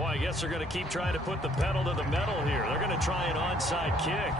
Boy, I guess they're going to keep trying to put the pedal to the metal here. They're going to try an onside kick.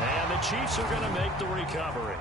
And the Chiefs are going to make the recovery.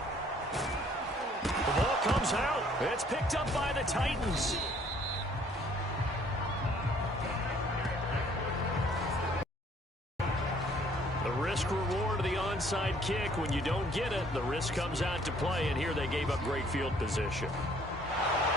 The ball comes out. It's picked up by the Titans. The risk reward of the onside kick. When you don't get it, the risk comes out to play, and here they gave up great field position.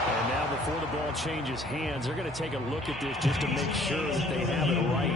And now before the ball changes hands, they're going to take a look at this just to make sure that they have it right.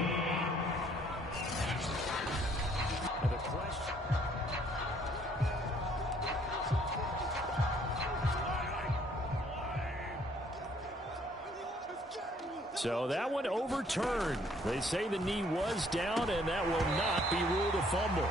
And the question. So that one overturned. They say the knee was down, and that will not be ruled a fumble.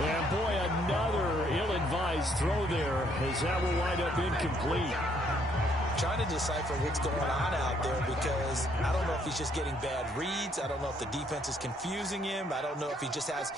And boy, another ill-advised throw there, as that will wind up incomplete. Trying to decipher what's going on out there, because I don't know if he's just getting bad reads. I don't know if the defense is confusing him. I don't know if he just has,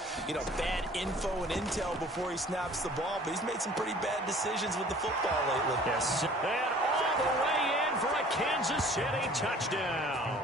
bad info and intel before he snaps the ball. But he's made some pretty bad decisions with the football lately. Yes. And all the way in for a Kansas City touchdown.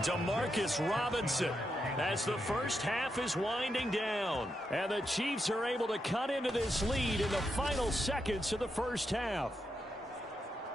Demarcus Robinson, as the first half is winding down. And the Chiefs are able to cut into this lead in the final seconds of the first half.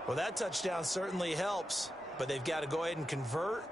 Well, that touchdown certainly helps, but they've got to go ahead and convert,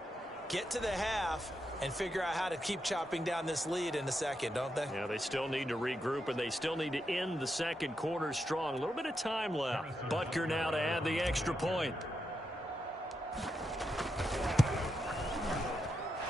get to the half, and figure out how to keep chopping down this lead in the second, don't they? Yeah, they still need to regroup, and they still need to end the second quarter strong. A little bit of time left. Butker now to add the extra point.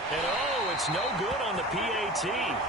And it's no good on the PAT,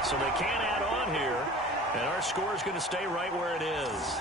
so they can't add on here, and our score is going to stay right where it is.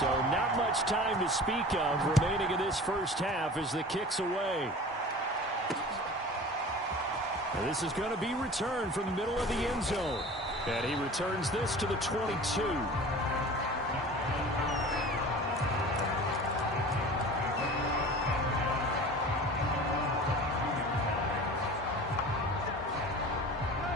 So not much time to speak of remaining in this first half as the kick's away. And this is going to be returned from the middle of the end zone. And he returns this to the 22.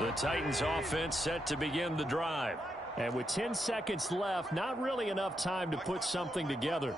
The Titans offense set to begin the drive. And with 10 seconds left, not really enough time to put something together.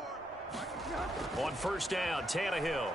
On first down, Tannehill.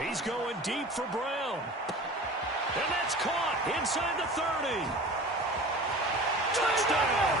He's going deep for Brown. And that's caught inside the 30. Touchdown!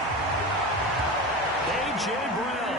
A.J. Brown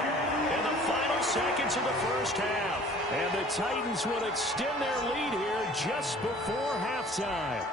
in the final seconds of the first half. And the Titans will extend their lead here just before halftime.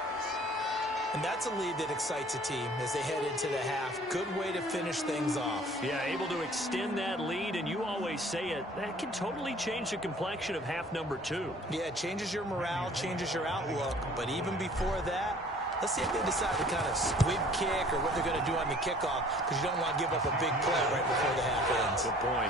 And that's a lead that excites a team as they head into the half. Good way to finish things off. Yeah, able to extend that lead, and you always say it, that can totally change the complexion of half number 2. Yeah, it changes your morale, changes your outlook. But even before that, let's see if they decide to kind of squib kick or what they're going to do on the kickoff, because you don't want to give up a big play right before the half ends. Good point.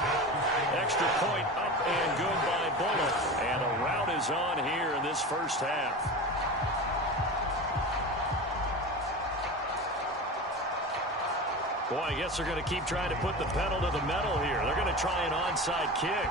Extra point up and good by Bullock. And a rout is on here in this first half. Boy, I guess they're going to keep trying to put the pedal to the metal here. They're going to try an onside kick.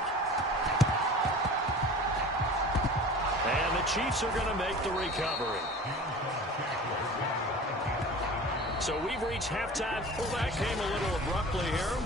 And the Chiefs are going to make the recovery. So we've reached halftime. Well, that came a little abruptly here.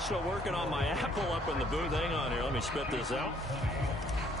Still working on my apple up in the booth. Hang on here. Let me spit this out.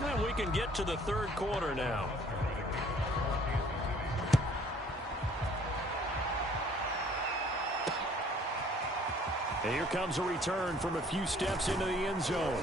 And we can get to the third quarter now. And here comes a return from a few steps into the end zone.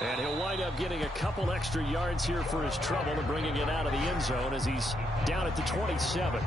And he'll wind up getting a couple extra yards here for his trouble and bringing it out of the end zone as he's down at the 27.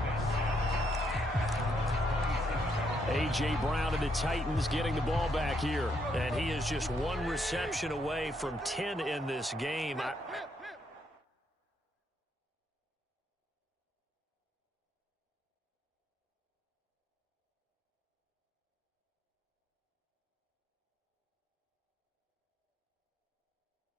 A.J. Brown and the Titans getting the ball back here. And he is just one reception away from 10 in this game.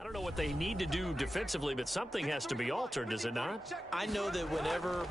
I don't know what they need to do defensively, but something has to be altered, does it not? I know that whenever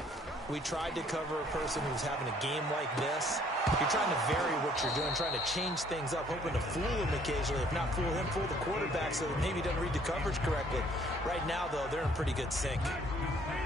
we tried to cover a person who's having a game like this, you're trying to vary what you're doing, trying to change things up, hoping to fool him occasionally. If not fool him, fool the quarterback so that maybe he doesn't read the coverage correctly. Right now, though, they're in pretty good sync.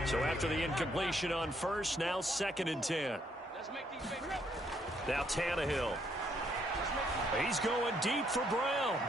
So after the incompletion on first, now 2nd and 10. Now Tannehill. He's going deep for Brown.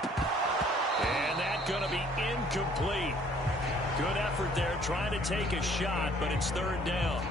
And that's going to be incomplete. Good effort there trying to take a shot, but it's 3rd down.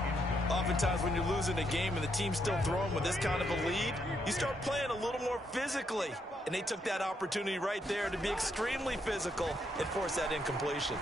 Oftentimes when you're losing a game and the team's still throwing with this kind of a lead, you start playing a little more physically. And they took that opportunity right there to be extremely physical and force that incompletion.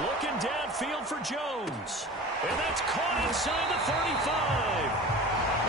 Looking downfield for Jones. And that's caught inside the 35.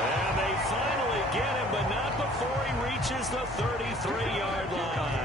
And they finally get him, but not before he reaches the 33-yard line.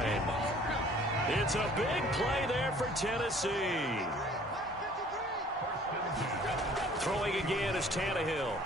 It's a big play there for Tennessee. Throwing again is Tannehill.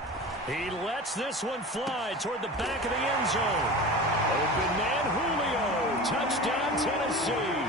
He lets this one fly toward the back of the end zone. Open man Julio. Touchdown Tennessee.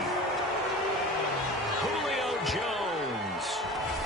Julio Jones.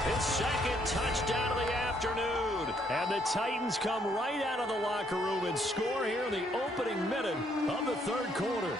His 2nd touchdown of the afternoon. And the Titans come right out of the locker room and score here in the opening minute of the 3rd quarter.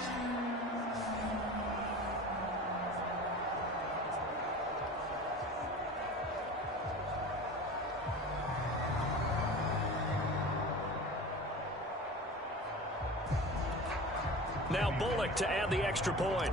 Now Bullock to add the extra point.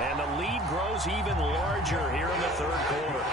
And the lead grows even larger here in the 3rd quarter.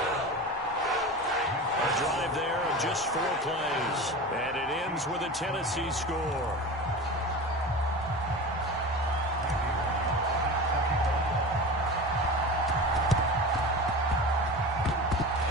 A drive there of just 4 plays. And it ends with a Tennessee score.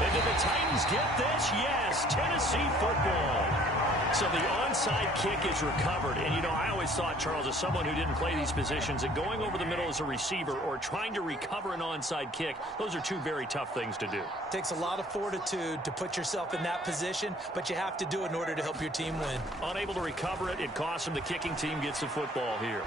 And did the Titans get this? Yes, Tennessee football. So the onside kick is recovered. And, you know, I always thought, Charles, as someone who didn't play these positions, that going over the middle as a receiver or trying to recover an onside kick, those are 2 very tough things to do. Takes a lot of fortitude to put yourself in that position, but you have to do it in order to help your team win. Unable to recover it, it costs him. The kicking team gets the football here.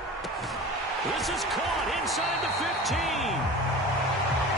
This is caught inside the 15.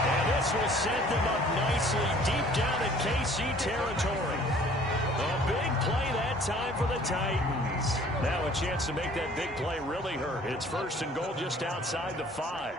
And this will set them up nicely deep down at KC territory. A big play that time for the Titans. Now a chance to make that big play really hurt. It's 1st and goal just outside the 5.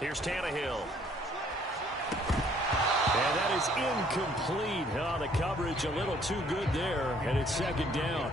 Here's Tannehill. And that is incomplete. Oh, the coverage a little too good there, and it's 2nd down.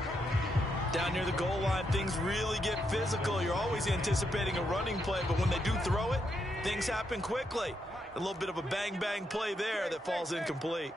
Down near the goal line, things really get physical. You're always anticipating a running play, but when they do throw it, things happen quickly. A little bit of a bang-bang play there that falls incomplete.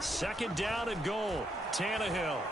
2nd down and goal. Tannehill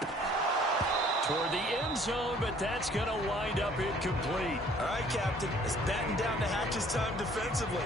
toward the end zone, but that's going to wind up incomplete. All right, Captain. It's batting down the hatches time defensively.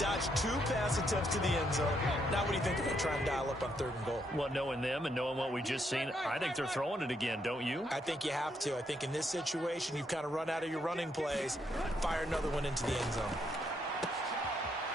Dodged 2 pass attempts to the end zone. Now what do you think they're going to try and dial up on 3rd and goal? Well, knowing them and knowing what we just seen, I think they're throwing it again, don't you? I think you have to. I think in this situation, you've kind of run out of your running plays. Fire another one into the end zone.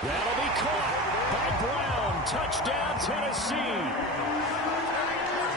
That'll be caught by Brown. Touchdown, Tennessee.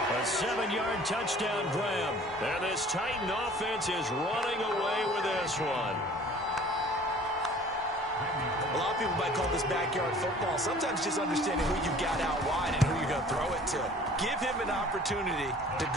A 7-yard touchdown grab. And this Titan offense is running away with this one. A lot of people might call this backyard football. Sometimes just understanding who you've got out wide and who you're going to throw it to. Give him an opportunity to go.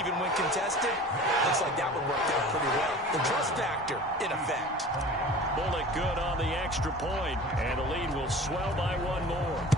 Even when contested, looks like that one worked out pretty well. The trust factor in effect. Bullock good on the extra point, and the lead will swell by 1 more.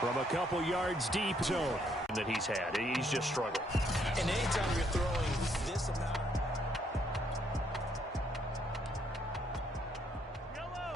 From a couple yards deep zone that he's had. He's just struggled. And anytime you're throwing this amount.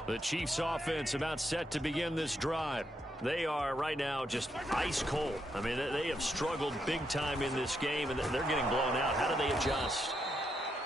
The Chiefs offense about set to begin this drive. They are right now just ice cold. I mean, they have struggled big time in this game, and they're getting blown out. How do they adjust?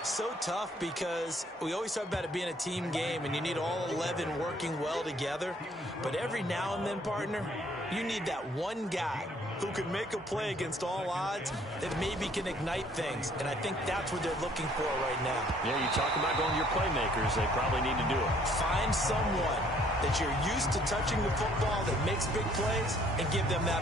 So tough because we always talk about it being a team game, and you need all 11 working well together. But every now and then, partner, You need that one guy who can make a play against all odds that maybe can ignite things. And I think that's what they're looking for right now. Yeah, you talk about going to your playmakers. They probably need to do it. Find someone that you're used to touching the football that makes big plays and give them that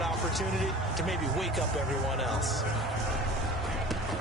opportunity to maybe wake up everyone else.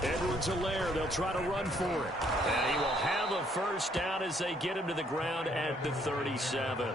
Edwards-Helaire, they'll try to run for it. And he will have a first down as they get him to the ground at the 37.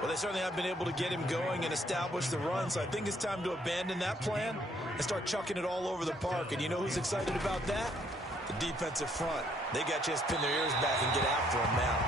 Well, they certainly have been able to get him going and establish the run, so I think it's time to abandon that plan and start chucking it all over the park. And you know who's excited about that? The defensive front. They got a chance to pin their ears back and get after him now.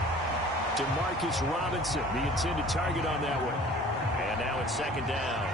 Demarcus Robinson, the intended target on that one. And now it's second down.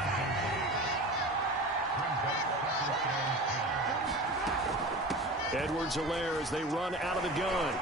Edwards-Helaire as they run out of the gun.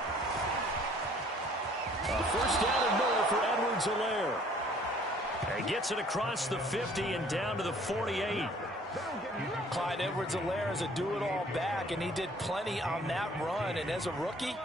A first down and more for Edwards-Helaire. And gets it across the 50 and down to the 48. Clyde Edwards-Helaire is a do-it-all back, and he did plenty on that run. And as a rookie,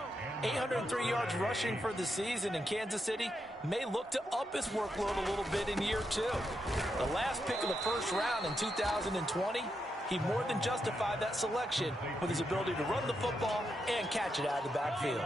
803 yards rushing for the season, and Kansas City may look to up his workload a little bit in year 2. The last pick of the first round in 2020, he more than justified that selection with his ability to run the football and catch it out of the backfield.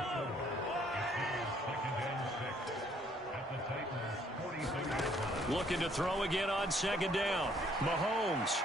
Looking to throw again on second down. Mahomes.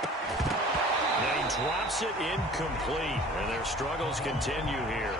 And he drops it incomplete. And their struggles continue here.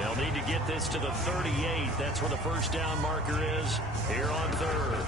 They'll need to get this to the 38. That's where the first down marker is here on third.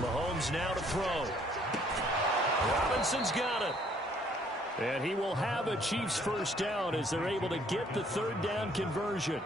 Mahomes now to throw. Robinson's got it. And he will have a Chiefs first down as they're able to get the third down conversion.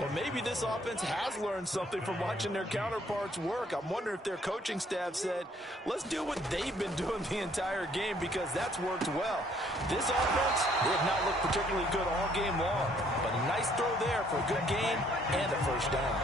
Well, maybe this offense has learned something from watching their counterparts work. I'm wondering if their coaching staff said, let's do what they've been doing the entire game, because that's worked well. This offense, they have not looked particularly good all game long. But a nice throw there for a good game and a first down.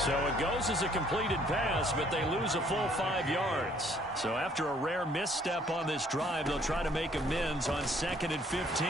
So it goes as a completed pass, but they lose a full 5 yards. So after a rare misstep on this drive, they'll try to make amends on 2nd and 15.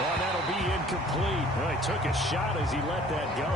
Oh, that'll be incomplete. Well, he took a shot as he let that go.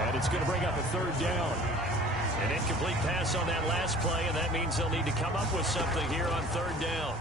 And it's going to bring up a third down. An incomplete pass on that last play, and that means they'll need to come up with something here on third down.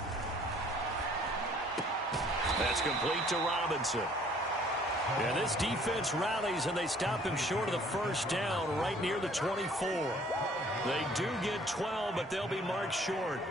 That's complete to Robinson. And this defense rallies, and they stop him short of the first down right near the 24. They do get 12, but they'll be marked short.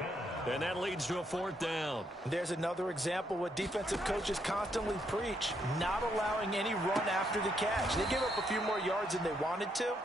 And that leads to a fourth down. There's another example what defensive coaches constantly preach, not allowing any run after the catch. They give up a few more yards than they wanted to,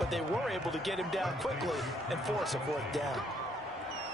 but they were able to get him down quickly and force a fourth down.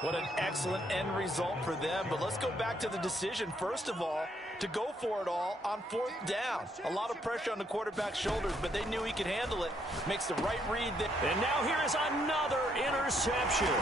What an excellent end result for them. But let's go back to the decision, first of all, to go for it all on fourth down. A lot of pressure on the quarterback's shoulders, but they knew he could handle it. Makes the right read there. And now here is another interception.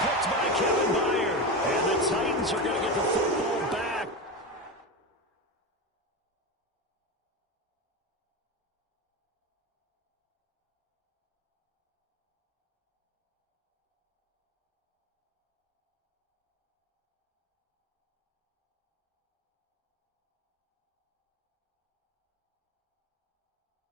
Picked by Kevin Byard. And the Titans are going to get the football back.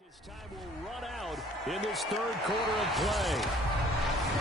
This time will run out in this third quarter of play.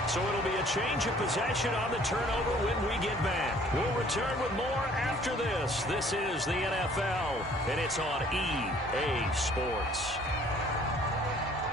So it'll be a change of possession on the turnover when we get back. We'll return with more after this. This is the NFL, and it's on EA Sports.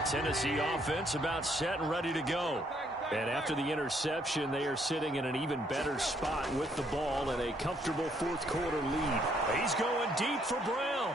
Tennessee offense about set and ready to go. And after the interception, they are sitting in an even better spot with the ball and a comfortable fourth quarter lead. He's going deep for Brown.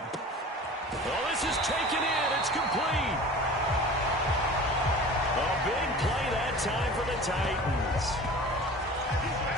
Well, this is taken in. It's complete. A big play that time for the Titans.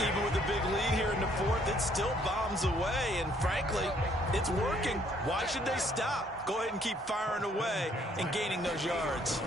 Even with the big lead here in the fourth, it still bombs away. And frankly, it's working. Why should they stop? Go ahead and keep firing away and gaining those yards.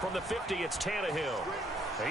From the 50, it's Tannehill.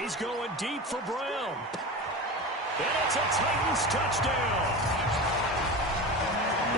He's going deep for Brown. And it's a Titans touchdown.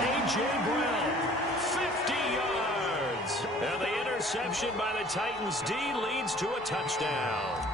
A.J. Brown. 50 yards. And the interception by the Titans D leads to a touchdown.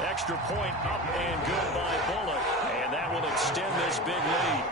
Extra point up and good by Bullock. And that will extend this big lead.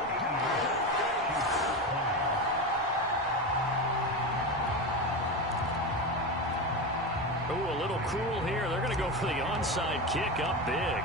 Ooh, a little cruel here. They're going to go for the onside kick up big.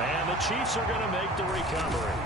And the Chiefs are going to make the recovery.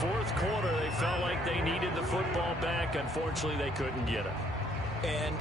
Fourth quarter, they felt like they needed the football back. Unfortunately, they couldn't get it. And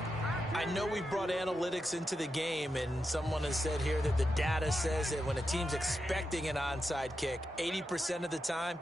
I know we brought analytics into the game, and someone has said here that the data says that when a team's expecting an onside kick, 80% of the time,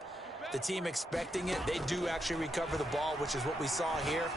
the team expecting it, they do actually recover the ball, which is what we saw here.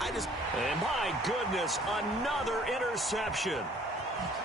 And my goodness, another interception.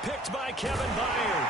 Picked by Kevin Byard.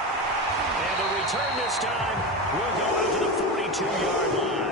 And the return this time will go out to the 42-yard line.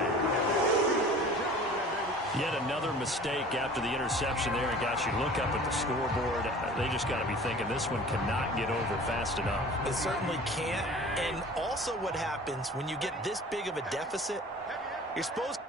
Yet another mistake after the interception there. And gosh, you look up at the scoreboard, they just got to be thinking this one cannot get over fast enough. It certainly can't. And also what happens when you get this big of a deficit, you're supposed to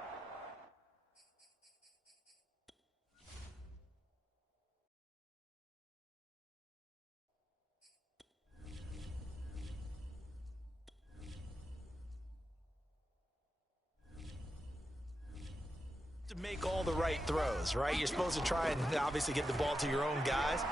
make all the right throws, right? You're supposed to try and obviously get the ball to your own guys.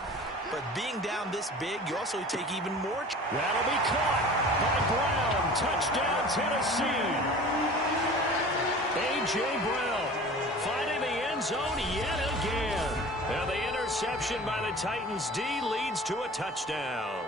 But being down this big, you also take even more. That'll be caught by Brown. Touchdown, Tennessee. A.J. Brown finding the end zone yet again. And the interception by the Titans D leads to a touchdown.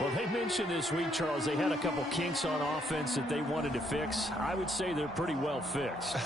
Well, they mentioned this week, Charles, they had a couple kinks on offense that they wanted to fix. I would say they're pretty well fixed.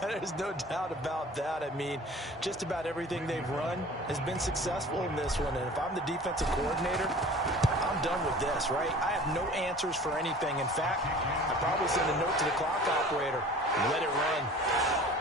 There's no doubt about that. I mean, just about everything they've run has been successful in this one. And if I'm the defensive coordinator, I'm done with this, right? I have no answers for anything. In fact, I probably send a note to the clock operator. Let it run.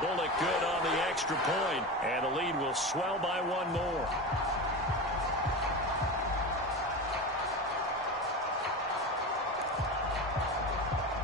Bullock good on the extra point, and the lead will swell by one more.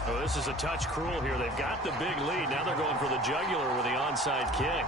Oh, this is a touch cruel here. They've got the big lead. Now they're going for the jugular with the onside kick.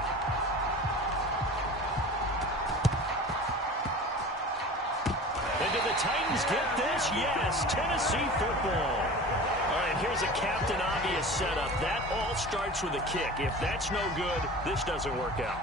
And did the Titans get this? Yes, Tennessee football. All right, here's a Captain Obvious setup. That all starts with a kick. If that's no good, this doesn't work out.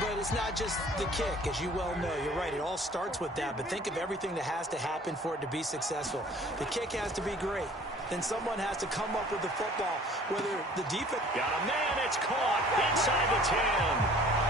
But it's not just the kick, as you well know. You're right, it all starts with that. But think of everything that has to happen for it to be successful. The kick has to be great. Then someone has to come up with the football, whether the defense... Got a man, it's caught inside the 10.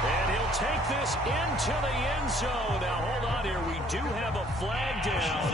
And he'll take this into the end zone. Now, hold on here. We do have a flag down.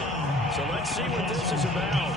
So let's see what this is about.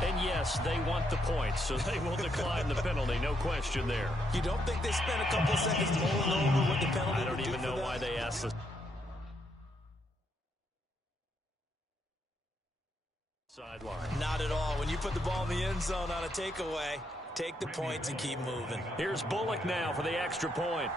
And yes, they want the points, so they will decline the penalty. No question there. You don't think they spent a couple seconds mulling over what the penalty I don't even know why they asked this. Sideline. Not at all. When you put the ball in the end zone on a takeaway, take the points and keep moving. Here's Bullock now for the extra point.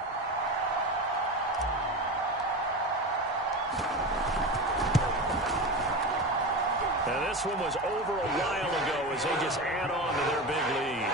Now this one was over a while ago as they just add on to their big lead.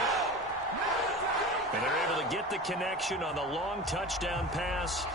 And they're able to get the connection on the long touchdown pass.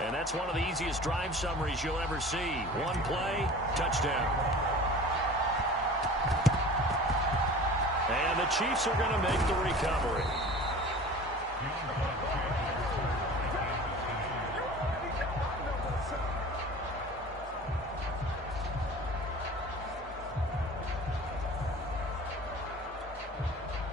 And that's one of the easiest drive summaries you'll ever see. One play, touchdown. And the Chiefs are going to make the recovery.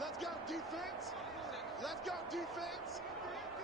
Let's go, defense. Let's go, defense.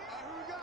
Here we go.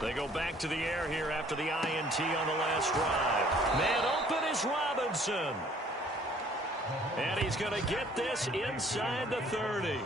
They go back to the air here after the INT on the last drive. Man open is Robinson. And he's going to get this inside the 30.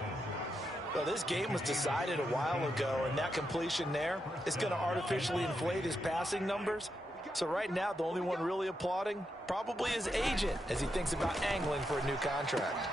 Well, this game was decided a while ago, and that completion there is going to artificially inflate his passing numbers. So right now, the only one really applauding probably his agent as he thinks about angling for a new contract.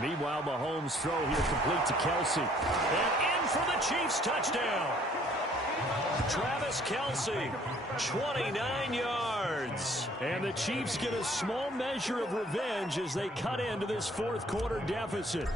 Meanwhile, Mahomes' throw here complete to Kelsey. And in for the Chiefs touchdown. Travis Kelce, 29 yards. And the Chiefs get a small measure of revenge as they cut into this fourth quarter deficit.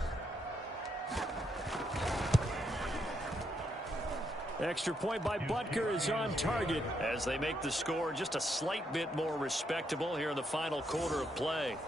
Extra point by Butker is on target as they make the score just a slight bit more respectable here in the final quarter of play.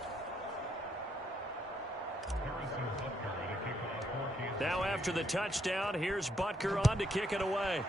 Now after the touchdown, here's Butker on to kick it away.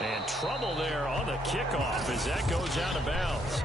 And trouble there on the kickoff as that goes out of bounds.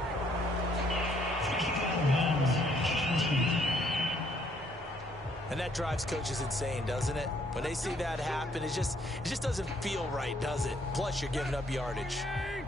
And that drives coaches insane, doesn't it? When they see that happen, it just doesn't feel right, does it? Plus, you're giving up yardage.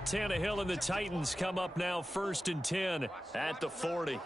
Tannehill and the Titans come up now 1st and 10 at the 40.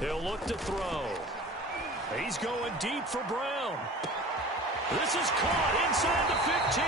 He'll look to throw. He's going deep for Brown. This is caught inside the 15.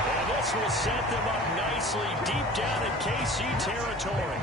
And this will set them up nicely deep down in KC territory.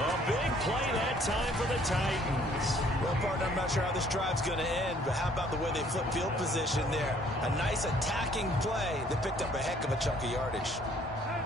A big play that time for the Titans. Well, partner, I'm not sure how this drive's going to end, but how about the way they flip field position there? A nice attacking play that picked up a heck of a chunk of yardage.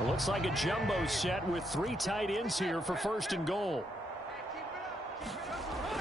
It looks like a jumbo set with 3 tight ends here for 1st and goal.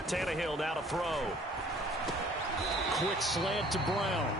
Tannehill now to throw. Quick slant to Brown.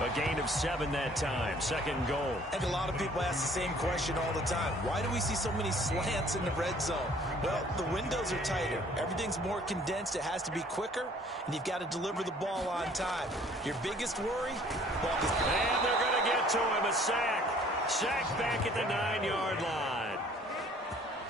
A gain of 7 that time. 2nd and goal. I think a lot of people ask the same question all the time. Why do we see so many slants in the red zone? Well, the windows are tighter. Everything's more condensed. It has to be quicker, and you've got to deliver the ball on time. Your biggest worry? And they're going to get to him. A sack. Sack back at the 9-yard line.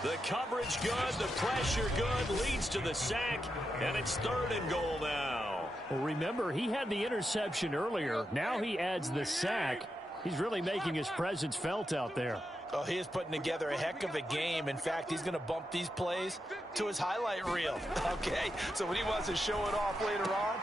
The coverage good. The pressure good. Leads to the sack, and it's 3rd and goal now. Well, remember, he had the interception earlier. Now he adds the sack. He's really making his presence felt out there. Oh, he is putting together a heck of a game. In fact, he's going to bump these plays to his highlight reel. Okay, so when he wants to show it off later on.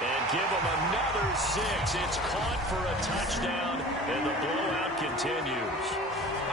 And give him another 6. It's caught for a touchdown, and the blowout continues.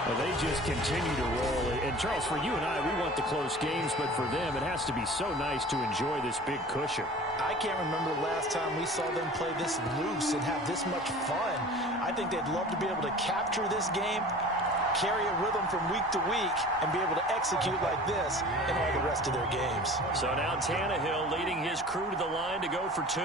Well, they just continue to roll. And, Charles, for you and I, we want the close games, but for them, it has to be so nice to enjoy this big cushion. I can't remember the last time we saw them play this loose and have this much fun. I think they'd love to be able to capture this game, carry it with them from week to week, and be able to execute like this in all the rest of their games. So now Tannehill leading his crew to the line to go for 2.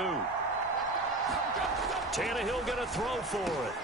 Tannehill going to throw for it.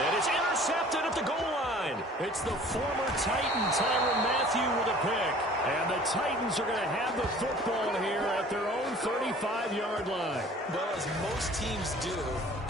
And it's intercepted at the goal line. It's the former Titan, Tyrann Mathieu, with a pick. And the Titans are going to have the football here at their own 35-yard line. Well, as most teams do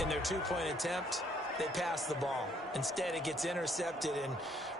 in their 2-point attempt, they pass the ball. Instead, it gets intercepted. And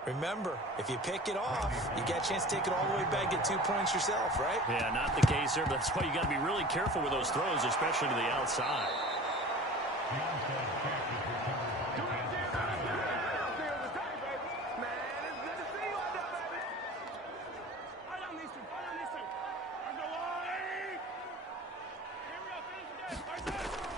remember, if you pick it off, you get a chance to take it all the way back, get 2 points yourself, right? Yeah, not the case there. But that's why you got to be really careful with those throws, especially to the outside.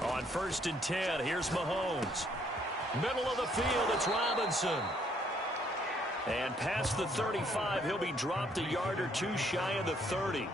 On 1st and 10, here's Mahomes. Middle of the field, it's Robinson. And past the 35, he'll be dropped a yard or 2 shy of the 30.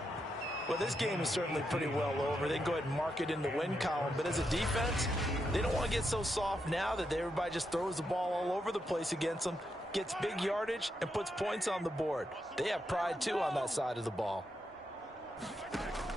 Well, this game is certainly pretty well over. They can go ahead and mark it in the win column. But as a defense, they don't want to get so soft now that everybody just throws the ball all over the place against them, gets big yardage, and puts points on the board. They have pride, too, on that side of the ball.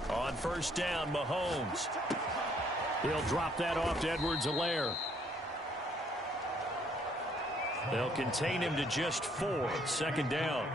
On 1st down, Mahomes. He'll drop that off to Edwards-Helaire. They'll contain him to just 4. 2nd down.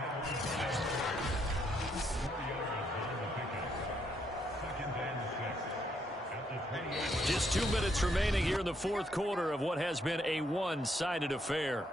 Just 2 minutes remaining here in the fourth quarter of what has been a one-sided affair.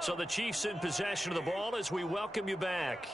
So the Chiefs in possession of the ball as we welcome you back.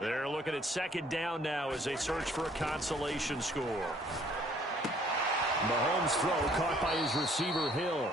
They're looking at 2nd down now as they search for a consolation score. Mahomes' throw caught by his receiver, Hill.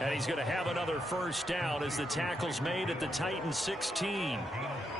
And he's going to have another 1st down as the tackle's made at the Titans 16.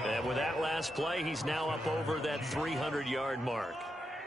And with that last play, he's now up over that 300-yard mark.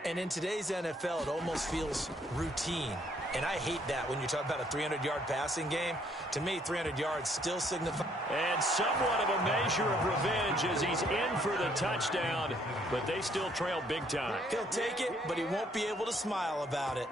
And in today's NFL, it almost feels routine. And I hate that when you're talking about a 300-yard passing game. To me, 300 yards still signifies. And somewhat of a measure of revenge as he's in for the touchdown, but they still trail big time. He'll take it, but he won't be able to smile about it.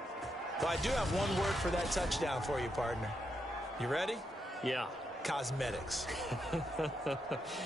Well, I do have one word for that touchdown for you, partner. You ready? Yeah. Cosmetics.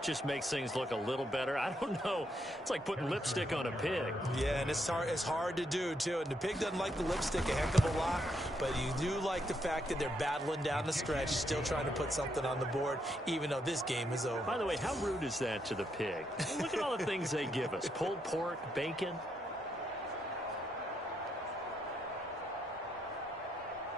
Just makes things look a little better. I don't know. It's like putting lipstick on a pig. Yeah, and it's hard to do, too. And the pig doesn't like the lipstick a heck of a lot, but you do like the fact that they're battling down the stretch, still trying to put something on the board, even though this game is over. By the way, how rude is that to the pig? Look at all the things they give us. Pulled pork, bacon.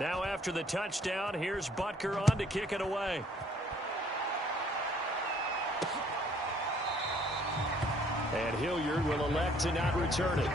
Now after the touchdown, here's Butker on to kick it away. And Hilliard will elect to not return it.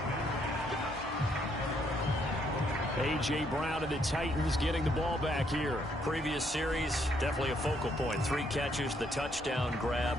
A.J. Brown and the Titans getting the ball back here. Previous series, definitely a focal point. 3 catches, the touchdown grab.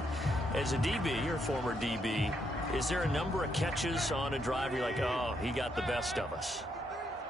As a DB, your former DB, is there a number of catches on a drive where you're like, oh, he got the best of us?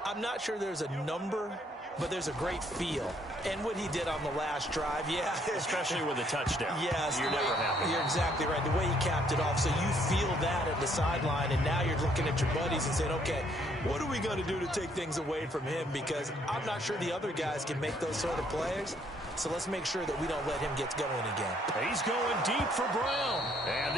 I'm not sure there's a number, but there's a great feel. And what he did on the last drive, yeah. Especially with a touchdown. Yes. You're never happy. You're exactly right. The way he capped it off, so you feel that at the sideline, and now you're looking at your buddies and saying, okay, what are we going to do to take things away from him? Because I'm not sure the other guys can make those sort of plays. So let's make sure that we don't let him get going again. He's going deep for Brown. And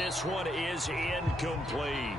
this one is incomplete.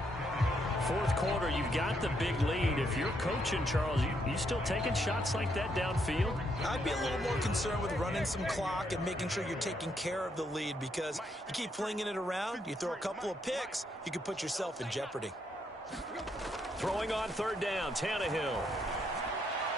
Fourth quarter, you've got the big lead. If you're coaching, Charles, you still taking shots like that downfield? I'd be a little more concerned with running some clock and making sure you're taking care of the lead, because you keep flinging it around, you throw a couple of picks, you can put yourself in jeopardy. Throwing on third down, Tannehill.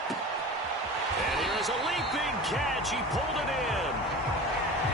And here's a leaping catch. He pulled it in.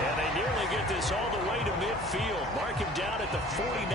And they nearly get this all the way to midfield. Mark him down at the 49.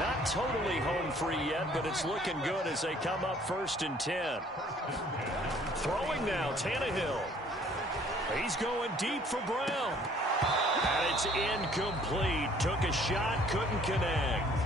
Not totally home free yet, but it's looking good as they come up 1st and 10. Throwing now, Tannehill. He's going deep for Brown. And it's incomplete. Took a shot, couldn't connect.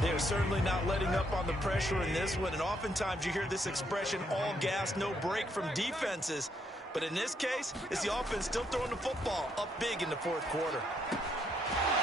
They're certainly not letting up on the pressure in this one, and oftentimes you hear this expression, all gas, no break, from defenses. But in this case, it's the offense still throwing the football up big in the fourth quarter.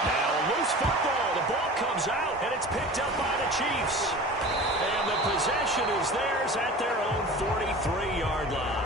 Now a loose football. The ball comes out, and it's picked up by the Chiefs. And the possession is theirs at their own 43-yard line.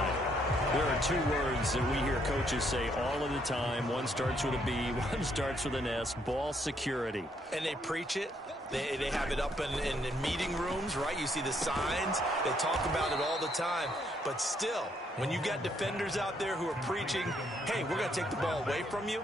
There are 2 words that we hear coaches say all of the time. One starts with a B, one starts with an S, ball security. And they preach it. They have it up in meeting rooms, right? You see the signs. They talk about it all the time. But still, when you got defenders out there who are preaching, hey, we're going to take the ball away from you,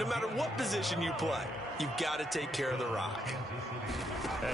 no matter what position you play, you've got to take care of the rock.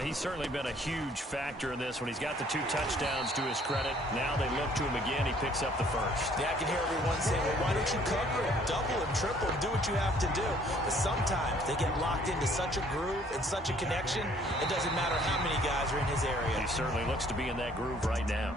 He's certainly been a huge factor in this when he's got the 2 touchdowns to his credit. Now they look to him again. He picks up the first. Yeah, I can hear everyone saying, well, why don't you cover him, double him, triple him, do what you have to do. But sometimes they get locked into such a groove and such a connection, it doesn't matter how many guys are in his area. He certainly looks to be in that groove right now.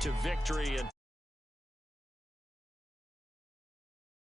To victory and